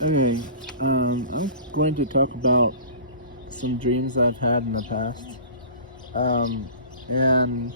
Okay, I'm going to talk about some dreams I've had in the past. Um, and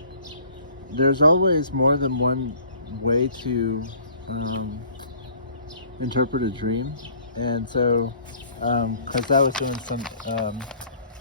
there's always more than one way to um, interpret a dream. And so, because I was doing some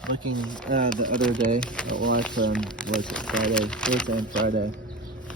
looking the other day, was it Friday, Thursday and Friday.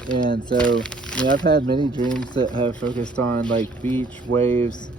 And so, I've had many dreams that have focused on like beach, waves,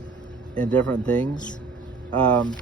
and different things. Um,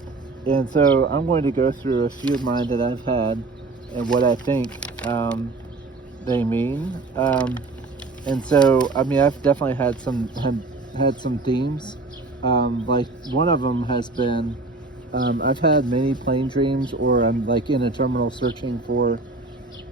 and so I'm going to go through a few of mine that I've had and what I think they mean. And so, I've definitely had some themes. Like one of them has been I've had many plane dreams, or I'm like in a terminal searching for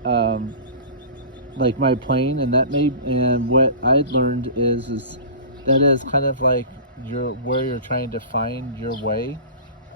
um, like my plane, and what I learned is that is kind of like where you're trying to find your way,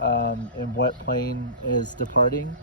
and what plane is departing.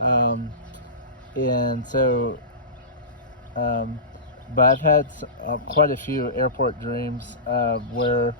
Um, and so, um, but I've had quite a few airport dreams where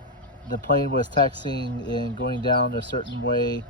the plane was taxiing and going down a certain way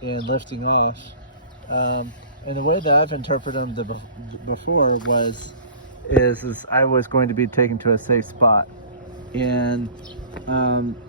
and lifting off. Um, and the way that I've interpreted them before is I was going to be taken to a safe spot, and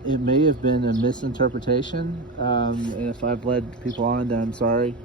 it may have been a misinterpretation. And if I've led people on, then I'm sorry.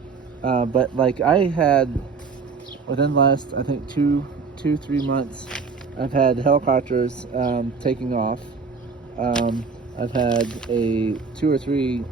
But like I had within the last, I think 3 months, I've had helicopters taking off. I've had a two or three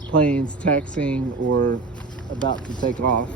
planes taxiing or about to take off.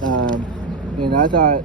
And I thought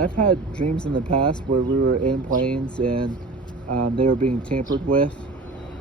I've had dreams in the past where we were in planes and they were being tampered with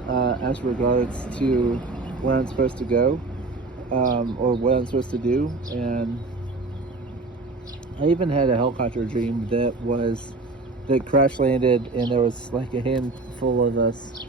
as regards to where I'm supposed to go, or what I'm supposed to do. And I even had a helicopter dream that crash landed, and there was like a handful of us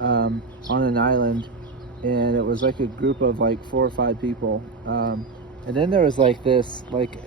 on an island, and it was like a group of like 4 or 5 people. And then there was like this, like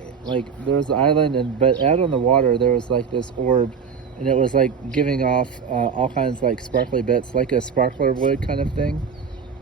there was the island, but out on the water there was like this orb, and it was like giving off all kinds of like sparkly bits, like a sparkler would kind of thing,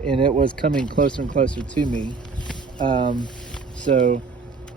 and it was coming closer and closer to me. Um, so,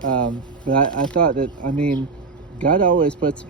but I thought that God always puts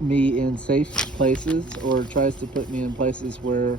me in safe places, or tries to put me in places where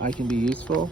I can be useful.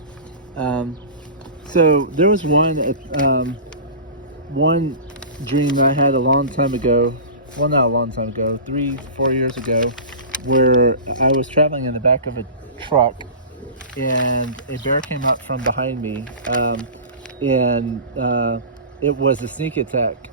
So there was one dream I had a long time ago. Well, not a long time ago, 3-4 years ago, where I was traveling in the back of a truck, and a bear came up from behind me, and it was a sneak attack.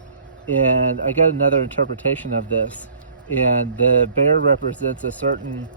And I got another interpretation of this, and the bear represents a certain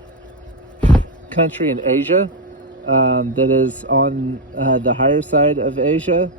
country in Asia that is on the higher side of Asia.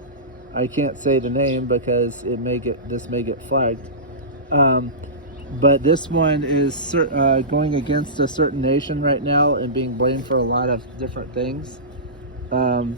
I can't say the name because this may get flagged. But this one is going against a certain nation right now and being blamed for a lot of different things. And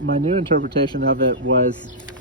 my new interpretation of it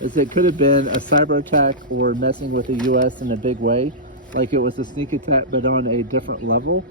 is it could have been a cyber attack or messing with the U.S. in a big way, like it was a sneak attack but on a different level.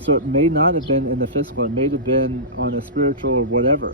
So it may not have been in the physical; it may have been on a spiritual or whatever.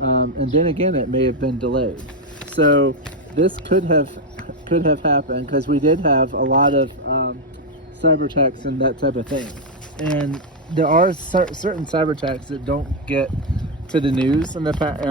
And then again, it may have been delayed. So this could have happened because we did have a lot of cyber attacks and that type of thing. And there are certain cyber attacks that don't get to the news in the past.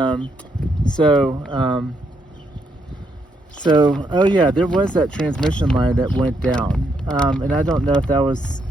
Oh yeah, there was that transmission line that went down, and I don't know if that was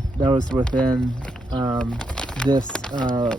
within this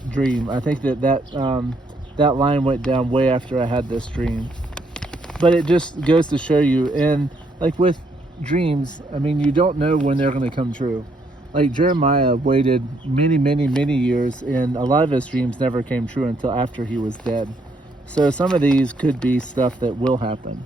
dream. I think that line went down way after I had this dream. But it just goes to show you, and like with dreams, you don't know when they're going to come true. Like Jeremiah waited many, many, many years, and a lot of his dreams never came true until after he was dead. So some of these could be stuff that will happen.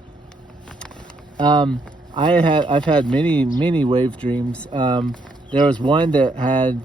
I've had many, many wave dreams. There was one that had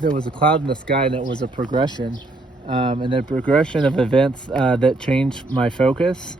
there was a cloud in the sky, and it was a progression, and the progression of events that changed my focus.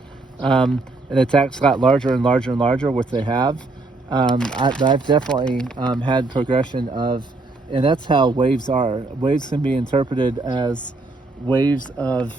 And attacks got larger and larger and larger, which they have. I've definitely had progression of And that's how waves are. Waves can be interpreted as waves of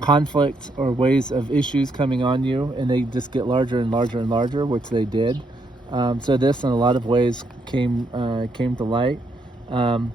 conflict or waves of issues coming on you, and they just get larger and larger and larger, which they did. So this, in a lot of ways, came to light. And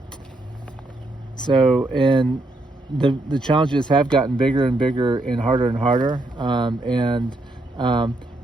the challenges have gotten bigger and bigger and harder.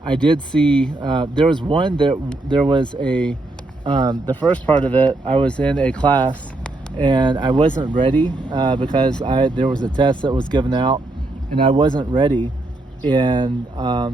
I did see there was one that there was a the first part of it. I was in a class and I wasn't ready because there was a test that was given out and I wasn't ready, and I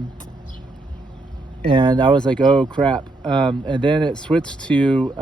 was like, oh crap, and then it switched to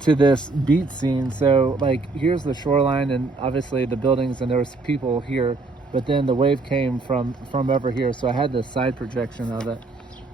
this beach scene. So like, here's the shoreline and obviously the buildings, and there was people here, but then the wave came from over here, so I had this side projection of it.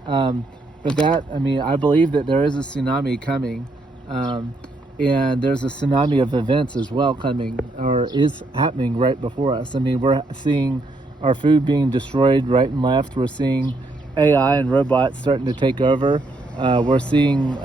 But that, I mean, I believe that there is a tsunami coming, and there's a tsunami of events as well coming, or is happening right before us. I mean, we're seeing our food being destroyed right and left. We're seeing AI and robots starting to take over. We're seeing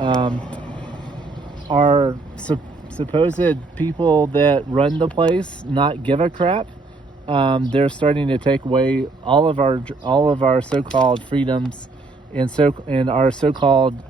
our supposed people that run the place not give a crap. They're starting to take away all of our so-called freedoms and our so-called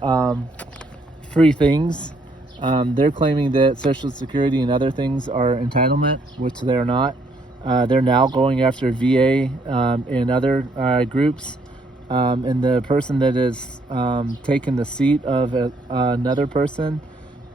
free things. They're claiming that Social Security and other things are entitlement, which they're not. They're now going after VA and other groups. And the person that is taking the seat of another person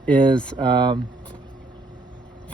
is, from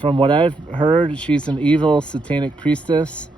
what I've heard, she's an evil satanic priestess,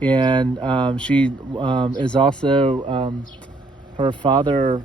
and she is also, her father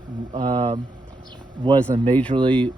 was a majorly,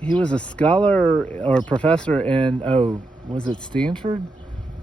he was a scholar or professor in, was it Stanford?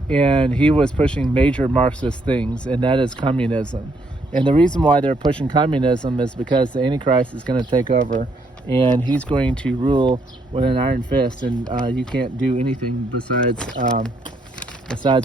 And he was pushing major Marxist things, and that is communism. And the reason why they're pushing communism is because the Antichrist is going to take over, and he's going to rule with an iron fist, and you can't do anything besides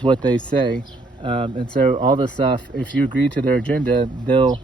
what they say. And so all this stuff, if you agree to their agenda, they'll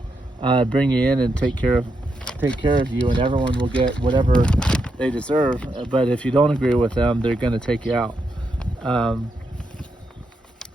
bring you in and take care of you, and everyone will get whatever they deserve. But if you don't agree with them, they're going to take you out.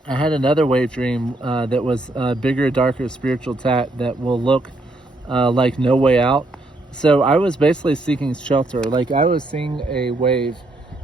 I had another wave dream that was a bigger, darker spiritual attack that will look like No Way Out. So I was basically seeking shelter. Like, I was seeing a wave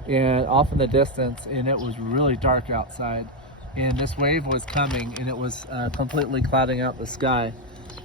and off in the distance, and it was really dark outside. And this wave was coming, and it was completely clouding out the sky.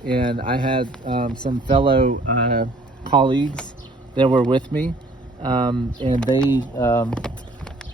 And I had some fellow colleagues that were with me, and they...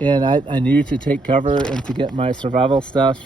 and I knew to take cover and to get my survival stuff,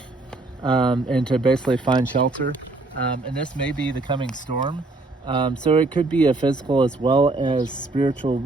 and to basically find shelter. And this may be the coming storm. So it could be a physical as well as spiritual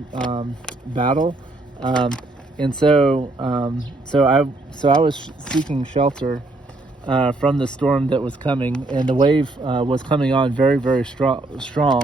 battle. And so I was seeking shelter from the storm that was coming, and the wave was coming on very, very strong.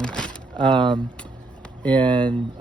And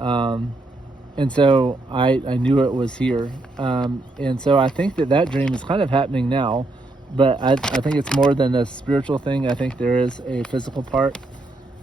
so I knew it was here. And so I think that dream is kind of happening now, but I think it's more than a spiritual thing. I think there is a physical part.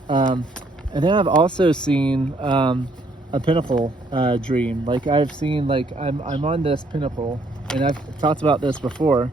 And then I've also seen a pinnacle dream. Like, I've seen, like, I'm on this pinnacle, and I've talked about this before.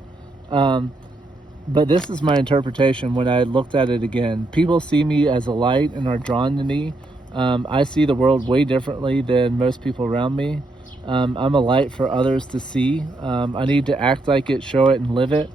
But this is my interpretation when I looked at it again. People see me as a light and are drawn to me. I see the world way differently than most people around me. I'm a light for others to see. I need to act like it, show it, and live it.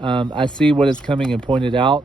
I see what is coming and point it out.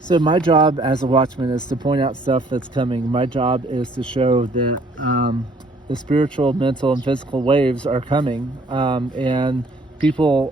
So my job as a watchman is to point out stuff that's coming. My job is to show that the spiritual, mental, and physical waves are coming. And people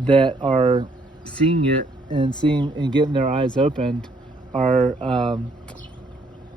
that are seeing it and getting their eyes opened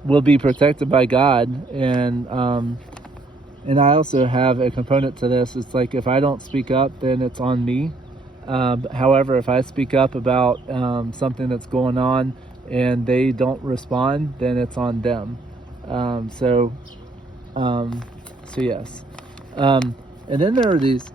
will be protected by God. And I also have a component to this. It's like, if I don't speak up, then it's on me. However, if I speak up about something that's going on and they don't respond, then it's on them. So yes. And then there are these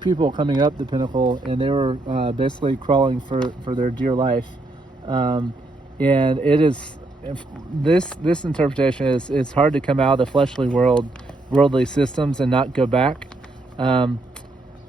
people coming up the pinnacle, and they were basically crawling for their dear life. And it is, this interpretation is, it's hard to come out of the fleshly world, worldly systems, and not go back. Um,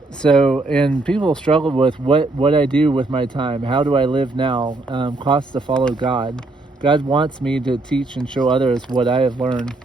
so, and people struggle with what I do with my time. How do I live now? Costs to follow God. God wants me to teach and show others what I have learned.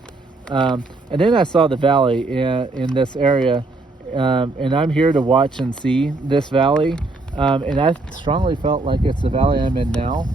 And then I saw the valley in this area, and I'm here to watch and see this valley. And I strongly felt like it's the valley I'm in now.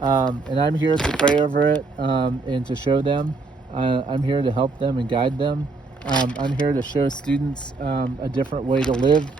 And I'm here to pray over it, and to show them. I'm here to help them and guide them. I'm here to show students a different way to live,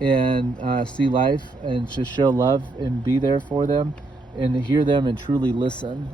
and see life, and to show love and be there for them, and to hear them and truly listen.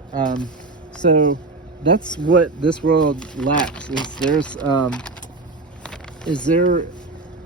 So that's what this world lacks. There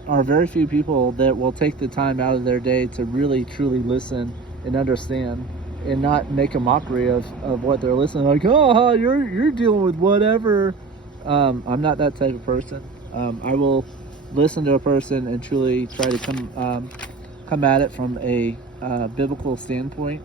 are very few people that will take the time out of their day to really truly listen and understand, and not make a mockery of what they're listening. Like, oh, you're dealing with whatever. I'm not that type of person. I will listen to a person and truly try to come at it from a biblical standpoint,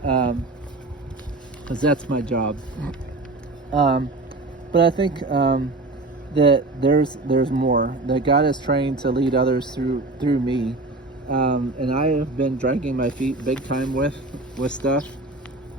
because that's my job. But I think that there's more that God is trying to lead others through me, and I have been dragging my feet big time with stuff.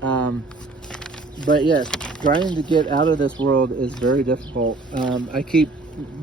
But yes, trying to get out of this world is very difficult. I keep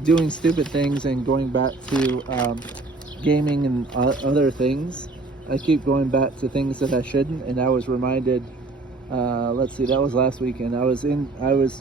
doing stupid things and going back to gaming and other things. I keep going back to things that I shouldn't, and I was reminded. Let's see, that was last weekend. I was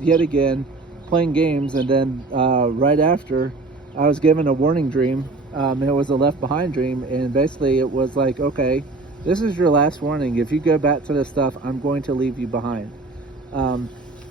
yet again playing games, and then right after, I was given a warning dream. And it was a Left Behind dream, and basically it was like, okay, this is your last warning. If you go back to this stuff, I'm going to leave you behind.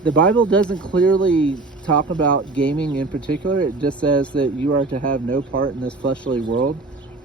The Bible doesn't clearly talk about gaming in particular. It just says that you are to have no part in this fleshly world.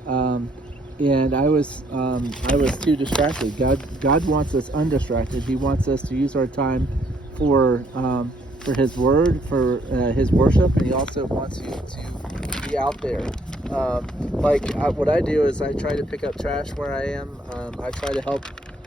And I was too distracted. God wants us undistracted. He wants us to use our time for His Word, for His worship, and He also wants you to be out there. What I do is I try to pick up trash where I am. I try to help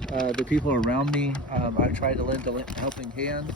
the people around me. I try to lend a helping hand,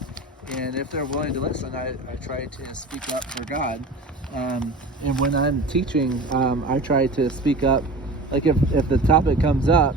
and if they're willing to listen, I try to speak up for God. And when I'm teaching, I try to speak up. Like if the topic comes up,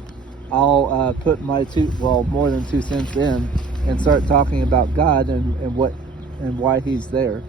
I'll put my more than 2 cents in, and start talking about God and why He's there.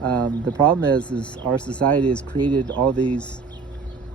The problem is our society has created all these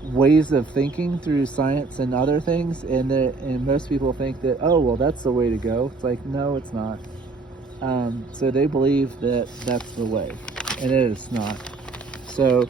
ways of thinking through science and other things, and most people think that, oh, well, that's the way to go. It's like, no, it's not. So they believe that that's the way, and it is not. So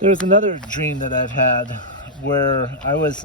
there's another dream that I've had where I was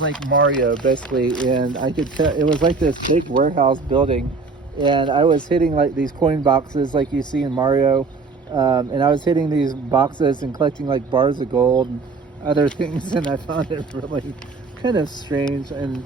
like Mario basically, and I could tell it was like this big warehouse building, and I was hitting like these coin boxes like you see in Mario, and I was hitting these boxes and collecting like bars of gold and other things, and I found it really kind of strange. And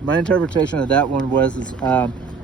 my interpretation of that one was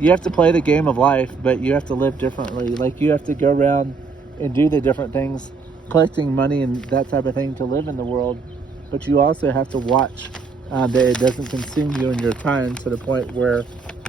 you have to play the game of life, but you have to live differently. Like you have to go around and do the different things, collecting money and that type of thing to live in the world, but you also have to watch that it doesn't consume you and your time to the point where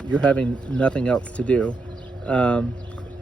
you're having nothing else to do.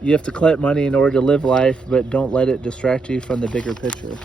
You have to collect money in order to live life, but don't let it distract you from the bigger picture.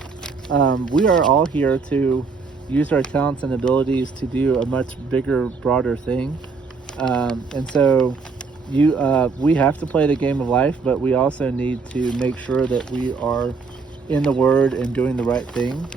We are all here to use our talents and abilities to do a much bigger, broader thing. And so we have to play the game of life, but we also need to make sure that we are in the Word and doing the right thing.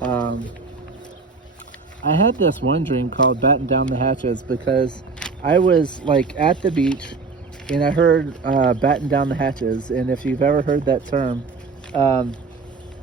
I had this one dream called Batten Down the Hatches, because I was like at the beach and I heard batten down the hatches. And if you've ever heard that term,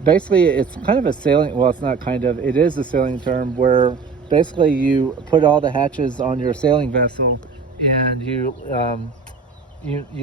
basically it's kind of a sailing, well, it's not kind of, it is a sailing term where basically you put all the hatches on your sailing vessel and you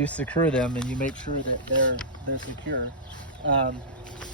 secure them, and you make sure that they're secure.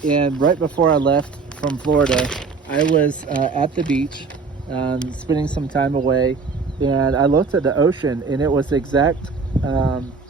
And right before I left from Florida, I was at the beach, spending some time away, and I looked at the ocean, and it was the exact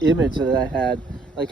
image that I had. Like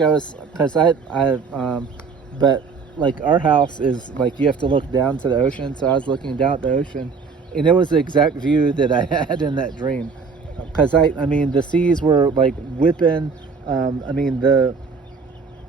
but like our house is like you have to look down to the ocean, so I was looking down at the ocean, and it was the exact view that I had in that dream, because I mean the seas were like whipping. I mean the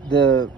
the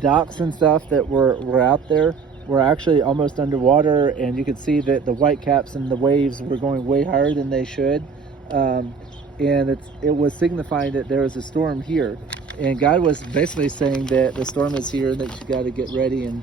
docks and stuff that were out there were actually almost underwater, and you could see that the white caps and the waves were going way higher than they should. And it was signifying that there was a storm here, and God was basically saying that the storm is here, that you got to get ready and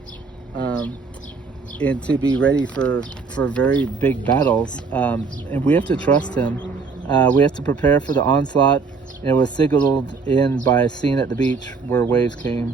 to be ready for very big battles. And we have to trust Him. We have to prepare for the onslaught. And it was signaled in by a scene at the beach where waves came.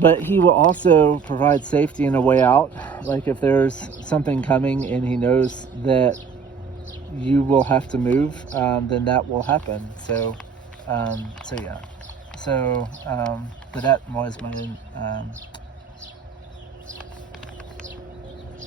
But He will also provide safety and a way out. Like if there's something coming and He knows that you will have to move, then that will happen. So yeah. So, but that was my.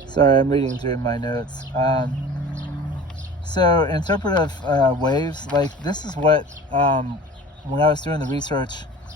Sorry, I'm reading through my notes. So interpretive waves, like this is what when I was doing the research,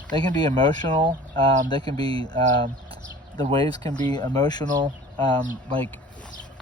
they can be emotional. They can be the waves can be emotional, like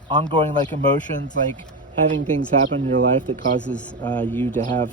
ongoing, like emotions, like having things happen in your life that causes you to have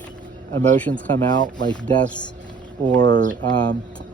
emotions come out, like deaths, or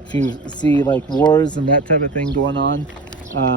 if you see like wars and that type of thing going on,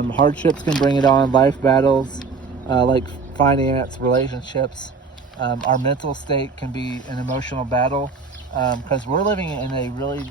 hardships can bring it on, life battles, like finance, relationships. Our mental state can be an emotional battle, because we're living in a really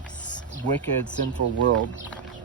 wicked, sinful world.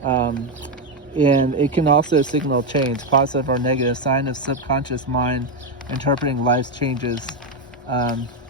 And it can also signal change, positive or negative, sign of subconscious mind interpreting life's changes.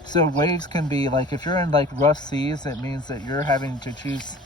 So waves can be like, if you're in like rough seas, it means that you're having to choose,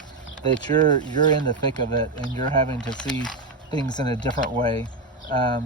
that you're in the thick of it, and you're having to see things in a different way. Yeah,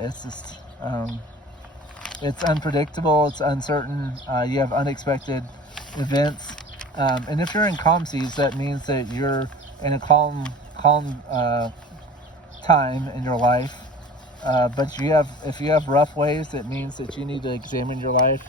it's just it's unpredictable, it's uncertain. You have unexpected events, and if you're in calm seas, that means that you're in a calm time in your life. But if you have rough waves, it means that you need to examine your life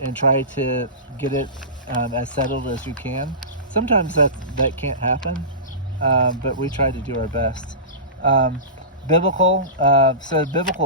and try to get it as settled as you can. Sometimes that can't happen, but we try to do our best. Biblical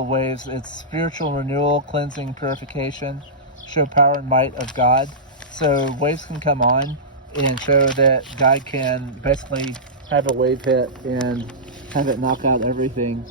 waves, it's spiritual renewal, cleansing, purification, show power and might of God. So waves can come on and show that God can basically have a wave hit and have it knock out everything.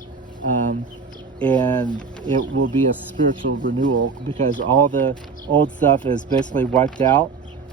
And it will be a spiritual renewal, because all the old stuff is basically wiped out,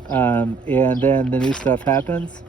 and then the new stuff happens.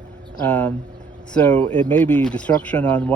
So it may be destruction on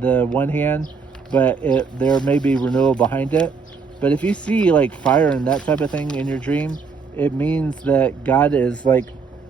the one hand, but there may be renewal behind it. But if you see like fire and that type of thing in your dream, it means that God is like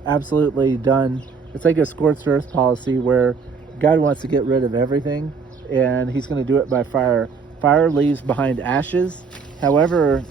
absolutely done. It's like a scorched earth policy where God wants to get rid of everything, and He's going to do it by fire. Fire leaves behind ashes. However,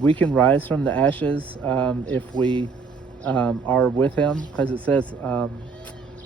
we can rise from the ashes if we are with Him, because it says,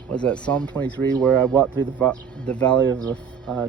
was that Psalm 23, where I walk through the valley of the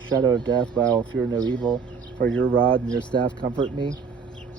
shadow of death, but I will fear no evil, for your rod and your staff comfort me.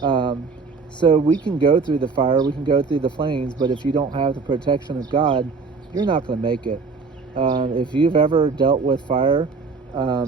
So we can go through the fire, we can go through the flames, but if you don't have the protection of God, you're not going to make it. If you've ever dealt with fire,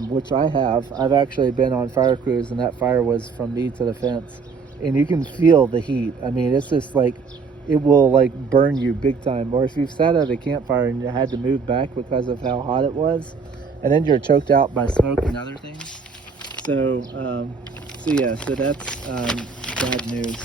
which I have, I've actually been on fire crews, and that fire was from me to the fence, and you can feel the heat. I mean, it's just like, it will like burn you big time. Or if you've sat at a campfire and you had to move back because of how hot it was, and then you're choked out by smoke and other things. So that's bad news.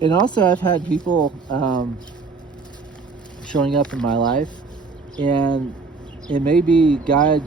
And also, I've had people showing up in my life, and it may be God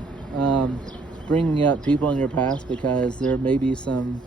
bringing up people in your past, because there may be some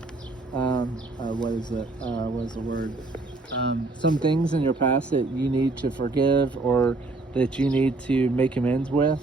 some things in your past that you need to forgive, or that you need to make amends with.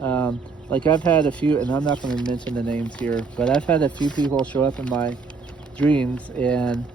Like I've had a few, and I'm not going to mention the names here, but I've had a few people show up in my dreams, and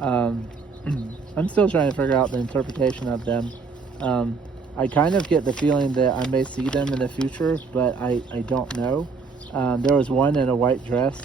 I'm still trying to figure out the interpretation of them. I kind of get the feeling that I may see them in the future, but I don't know. There was one in a white dress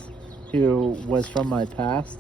who was from my past,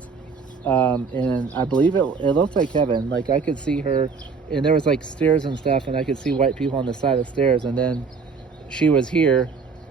and I believe it looked like Kevin. Like I could see her and there was like stairs and stuff, and I could see white people on the side of the stairs, and then she was here,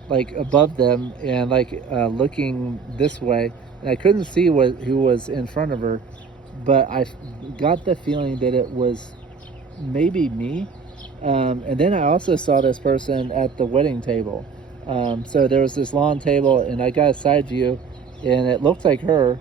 like above them, and like looking this way, and I couldn't see who was in front of her, but I got the feeling that it was maybe me. And then I also saw this person at the wedding table. So there was this long table, and I got a side view, and it looked like her,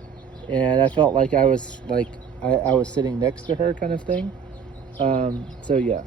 and I felt like I was I was sitting next to her, kind of thing. So yeah.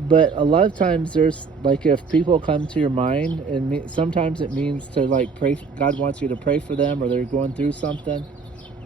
But a lot of times there's like, if people come to your mind, and sometimes it means to like pray. God wants you to pray for them, or they're going through something.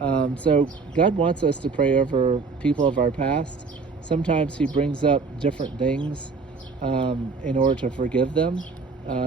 So God wants us to pray over people of our past. Sometimes he brings up different things in order to forgive them.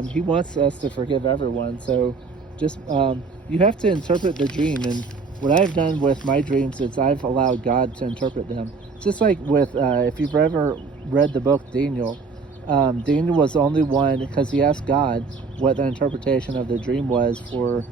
He wants us to forgive everyone. So just you have to interpret the dream. And what I've done with my dreams is I've allowed God to interpret them. Just like with, if you've ever read the book Daniel, Daniel was the only one, because he asked God what the interpretation of the dream was for,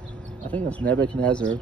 I think it was Nebuchadnezzar,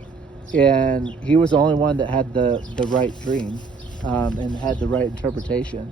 and he was the only one that had the right dream and had the right interpretation.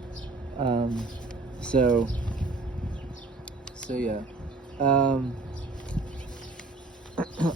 So yeah.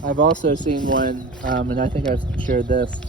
I've also seen one, and I think I've shared this.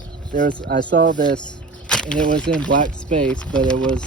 I saw this, and it was in black space, but it was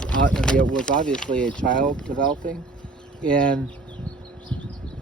obviously a child developing, and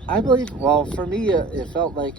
I believe, well, for me, it felt like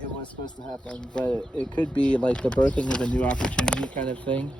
it was supposed to happen, but it could be like the birthing of a new opportunity kind of thing.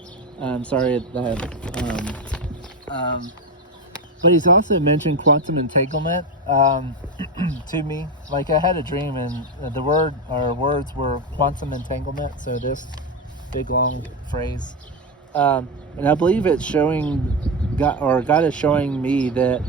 Sorry that. But he's also mentioned quantum entanglement to me. Like, I had a dream, and the words were quantum entanglement. So this big long phrase, and I believe it's showing God is showing me that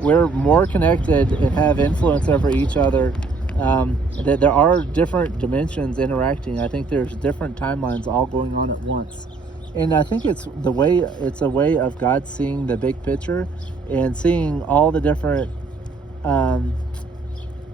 we're more connected and have influence over each other. That there are different dimensions interacting. I think there's different timelines all going on at once. And I think it's a way of God seeing the big picture and seeing all the different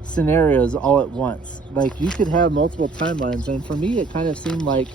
scenarios all at once. Like, you could have multiple timelines, and for me it kind of seemed like,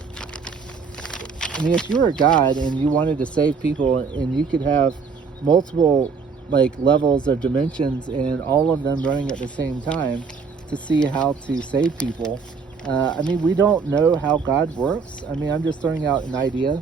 I mean, if you were a God and you wanted to save people, and you could have multiple like levels of dimensions and all of them running at the same time to see how to save people. I mean, we don't know how God works. I mean, I'm just throwing out an idea,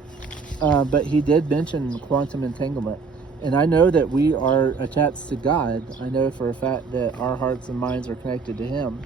but he did mention quantum entanglement. And I know that we are attached to God. I know for a fact that our hearts and minds are connected to him.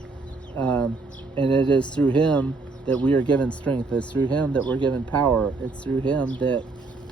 And it is through him that we are given strength. It's through him that we're given power. It's through him that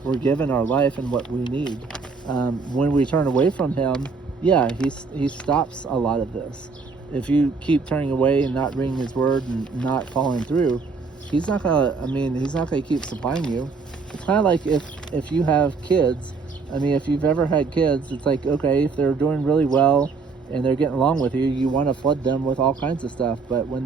we're given our life and what we need. When we turn away from him, yeah, he stops a lot of this. If you keep turning away and not reading his word and not following through, he's not gonna keep supplying you. It's kind of like if you have kids. I mean, if you've ever had kids, it's like, okay, if they're doing really well and they're getting along with you, you want to flood them with all kinds of stuff. But when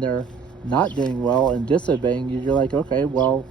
they're not doing well and disobeying you, you're like, okay, well,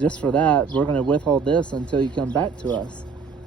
just for that, we're going to withhold this until you come back to us.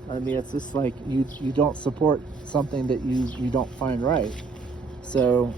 I mean, it's just like you don't support something that you don't find right. So,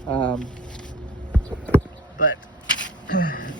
but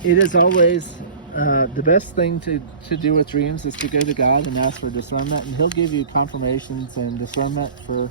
it is always the best thing to do with dreams is to go to God and ask for discernment, and he'll give you confirmations and discernment for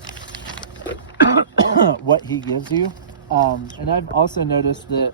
what he gives you. And I've also noticed that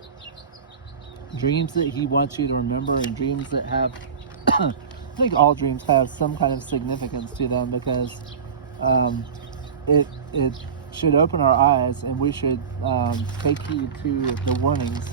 dreams that he wants you to remember, and dreams that have I think all dreams have some kind of significance to them, because it should open our eyes, and we should take heed to the warnings.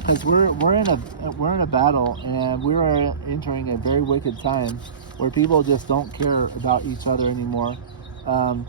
Because we're in a battle, and we're entering a very wicked time where people just don't care about each other anymore, and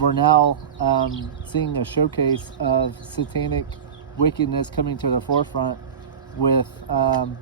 we're now seeing a showcase of satanic wickedness coming to the forefront with the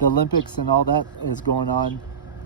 Olympics and all that is going on.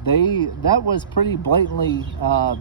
That was pretty blatantly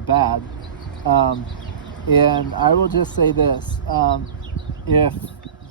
bad, and I will just say this: if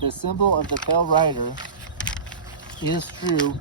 the symbol of the pale rider is true,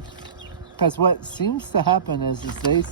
because what seems to happen is they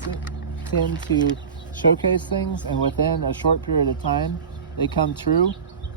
tend to showcase things, and within a short period of time they come true.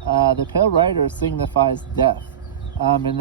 The pale rider signifies death, and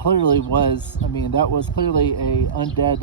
clearly was, I mean, that was clearly a undead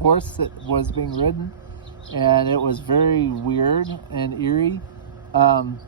horse that was being ridden, and it was very weird and eerie. Um,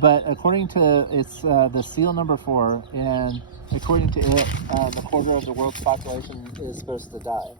but according to it's the seal number 4, and according to it, a quarter of the world's population is supposed to die,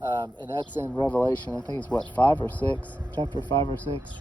and that's in Revelation. I think it's what, 5 or 6, chapter 5 or 6,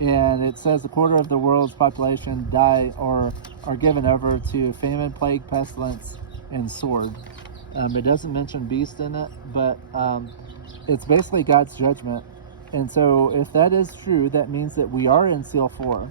and it says a quarter of the world's population die or are given over to famine, plague, pestilence, and sword. It doesn't mention beast in it, but it's basically God's judgment. And so if that is true, that means that we are in seal 4,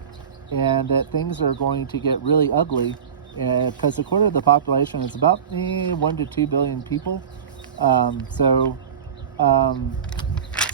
and that things are going to get really ugly, because a quarter of the population is about 1 to 2 billion people. So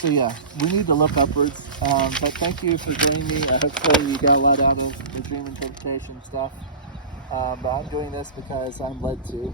yeah, we need to look upwards. But thank you for joining me. Hopefully you got a lot out of the dream interpretation stuff. But I'm doing this because I'm led to.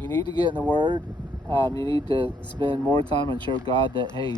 You need to get in the Word. You need to spend more time and show God that, hey,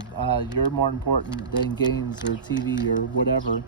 you're more important than games or TV or whatever.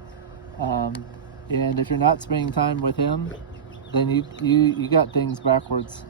And if you're not spending time with Him, then you got things backwards.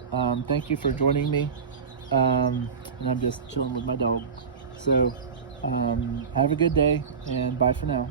Thank you for joining me. And I'm just chilling with my dog. So have a good day, and bye for now.